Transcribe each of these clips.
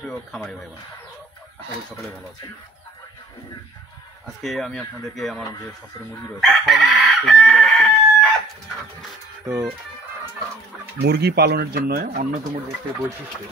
সুপ্রিয় খামারি ভাই বোন, আশা করি সকলে ভালো আছেন। আজকে আমি আপনাদেরকে আমার যে শখের মুরগি রয়েছে সেই মুরগি দেখাচ্ছি। তো মুরগি পালনের জন্য অন্যতম যে বৈশিষ্ট্য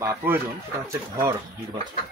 বা প্রয়োজন সেটা হচ্ছে ঘর নির্বাচন।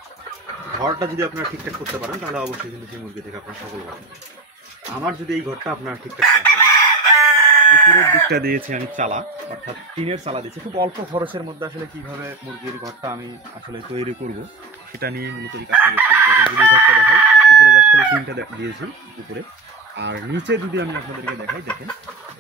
ঘরটা যদি আপনারা ঠিকঠাক করতে পারেন তাহলে অবশ্যই কিন্তু সেই মুরগি থেকে আপনারা সফল পাবেন। আমার যদি এই ঘরটা আপনারা ঠিকঠাক করেন, উপরের দিকটা দিয়েছি আমি চালা, অর্থাৎ টিনের চালা দিয়েছি। খুব অল্প খরচের মধ্যে আসলে কিভাবে মুরগির ঘরটা আমি আসলে তৈরি করব সেটা নিয়ে মূলত এই কাজটা করছি। যখন মুরগির ঘরটা দেখাই, উপরে জাস্ট করে টিনটা দিয়েছি উপরে, আর নিচে যদি আমি আপনাদেরকে দেখাই, দেখেন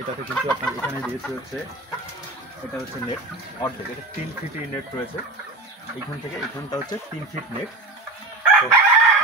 এটাতে কিন্তু আপনার এখানে দিয়েছি হচ্ছে, এটা হচ্ছে নেট অর্ধেক, এটা 3 ফিট নেট রয়েছে। এইখান থেকে এখানটা হচ্ছে 3 ফিট নেট। তো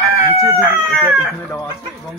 আর নিচে যদি এটা এখানে দেওয়া আছে এবং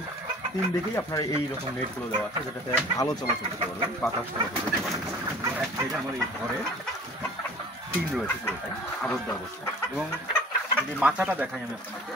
3 দিকেই আপনার এইরকম নেটগুলো দেওয়া আছে, যেটাতে আলো চলাচল করতে পারবে, বাতাস চলাচল করতে পারবে। এক সাইডে আমার এই ঘরে টিন রয়েছে পুরোটাই আবদ্ধ অবস্থায়। এবং যদি মাচাটা দেখাই আমি আপনাকে,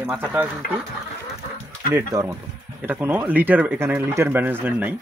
এই মাচাটা কিন্তু নেট দেওয়ার মতো, এটা কোনো লিটার, এখানে লিটার ম্যানেজমেন্ট নাই।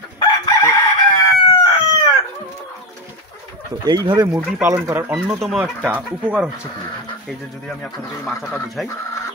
তো এইভাবে মুরগি পালন করার অন্যতম একটা উপকার হচ্ছে কি, এই যে যদি আমি আপনাদের এই মাচাটা বুঝাই,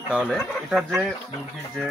তাহলে এটার যে মুরগির যে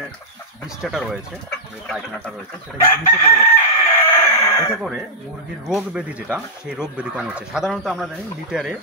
বিষ্ঠাটা রয়েছে, যে পায়খানাটা রয়েছে, সেটা কিন্তু নিচে পড়ে যাচ্ছে। এটা করে মুরগির রোগ ব্যাধি যেটা, সেই রোগ ব্যাধি কম হচ্ছে। সাধারণত আমরা জানি লিটারে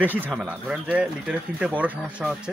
বেশি ঝামেলা, ধরেন যে লিটারে 3টে বড় সমস্যা হচ্ছে,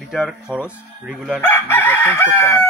লিটার খরচ, রেগুলার লিটার চেঞ্জ করতে হয়,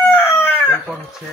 এরপর হচ্ছে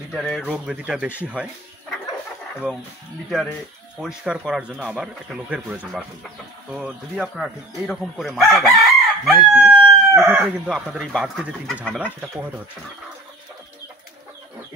লিটারে রোগ ব্যাধিটা বেশি হয়, এবং লিটারে পরিষ্কার করার জন্য আবার একটা লোকের প্রয়োজন বাড়বে। তো যদি আপনারা ঠিক এইরকম করে মাথা দেন নেট দিয়ে, এক্ষেত্রে কিন্তু আপনাদের এই বাড়তি যে 3টে ঝামেলা সেটা পোহাতে হচ্ছে না।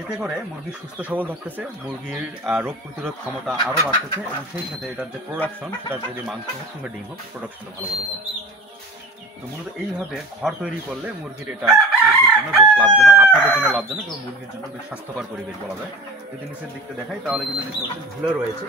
এতে করে মুরগি সুস্থ সবল থাকতেছে, মুরগির রোগ প্রতিরোধ ক্ষমতা আরও বাড়তেছে, এবং সেই সাথে এটার যে প্রোডাকশন, সেটা যদি মাংস হোক কিংবা ডিম হোক, প্রোডাকশনটা ভালো ভালো হবে। তো মূলত এইভাবে ঘর তৈরি করলে মুরগির জন্য বেশ লাভজনক, আপনাদের জন্য লাভজনক, এবং মুরগির জন্য বেশ স্বাস্থ্যকর পরিবেশ বলা যায়। যদি নিচের দিকটা দেখাই তাহলে কিন্তু দেখতে পাচ্ছেন ধুলো রয়েছে।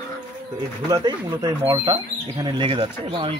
তো এই ধুলাতেই মূলত এই মলটা এখানে লেগে যাচ্ছে, এবং আমি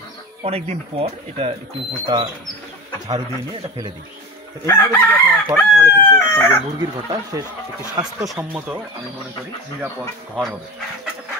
অনেকদিন পর এটা একটু উপরটা ঝাড়ু দিয়ে নিয়ে এটা ফেলে দিই। তো এইভাবে যদি আপনারা করেন তাহলে কিন্তু আপনাদের মুরগির ঘরটা সে একটি স্বাস্থ্যসম্মত, আমি মনে করি নিরাপদ ঘর হবে।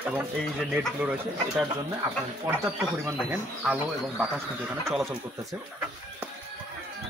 এবং এই যে নেটগুলো রয়েছে, এটার জন্য আপনার পর্যাপ্ত পরিমাণ দেখেন আলো এবং বাতাস কিন্তু এখানে চলাচল করতেছে।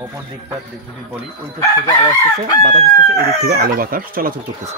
ওপর দিকটা যদি বলি, ওই দিক থেকে আলো আসতেছে, বাতাস আসতেছে, এই দিক থেকে আলো বাতাস চলাচল করতেছে।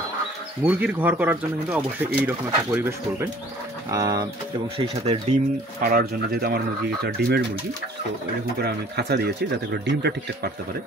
মুরগির ঘর করার জন্য কিন্তু অবশ্যই এইরকম একটা পরিবেশ করবেন, এবং সেই সাথে ডিম পাড়ার জন্য, যেহেতু আমার মুরগি এটা ডিমের মুরগি, তো এরকম করে আমি খাঁচা দিয়েছি যাতে করে ডিমটা ঠিকঠাক পারতে পারে,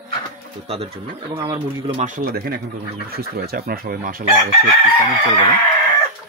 তো তাদের জন্য। এবং আমার মুরগিগুলো মাশাআল্লাহ দেখেন এখন পর্যন্ত কিন্তু সুস্থ রয়েছে। আপনারা সবাই মাশাআল্লাহ অবশ্যই একটু কমেন্ট করে দেবেন।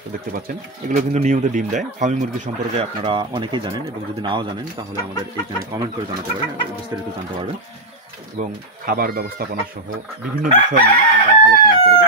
তো দেখতে পাচ্ছেন এগুলো কিন্তু নিয়মিত ডিম দেয়। ফার্মি মুরগি সম্পর্কে আপনারা অনেকেই জানেন, এবং যদি নাও জানেন তাহলে আমাদের এইখানে কমেন্ট করে জানাতে পারেন, বিস্তারিত জানতে পারবেন। এবং খাবার ব্যবস্থাপনা সহ বিভিন্ন বিষয় নিয়ে আমরা আলোচনা করব।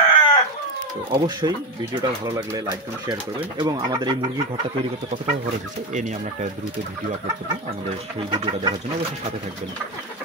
তো অবশ্যই ভিডিওটা ভালো লাগলে লাইক করুন, শেয়ার করবেন, এবং আমাদের এই মুরগির ঘরটা তৈরি করতে কত টাকা খরচ হয়েছে এ নিয়ে আমরা একটা দ্রুত ভিডিও আপলোড করবো। আমাদের সেই ভিডিওটা দেখার জন্য অবশ্যই সাথে থাকবেন,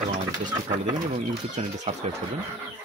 এবং আমাদের পেজটি ফলো দেবেন, এবং ইউটিউব চ্যানেলটি সাবস্ক্রাইব করবেন।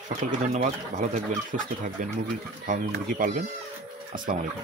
সকলকে ধন্যবাদ, ভালো থাকবেন, সুস্থ থাকবেন, মুরগি পালবেন। আসসালামু আলাইকুম।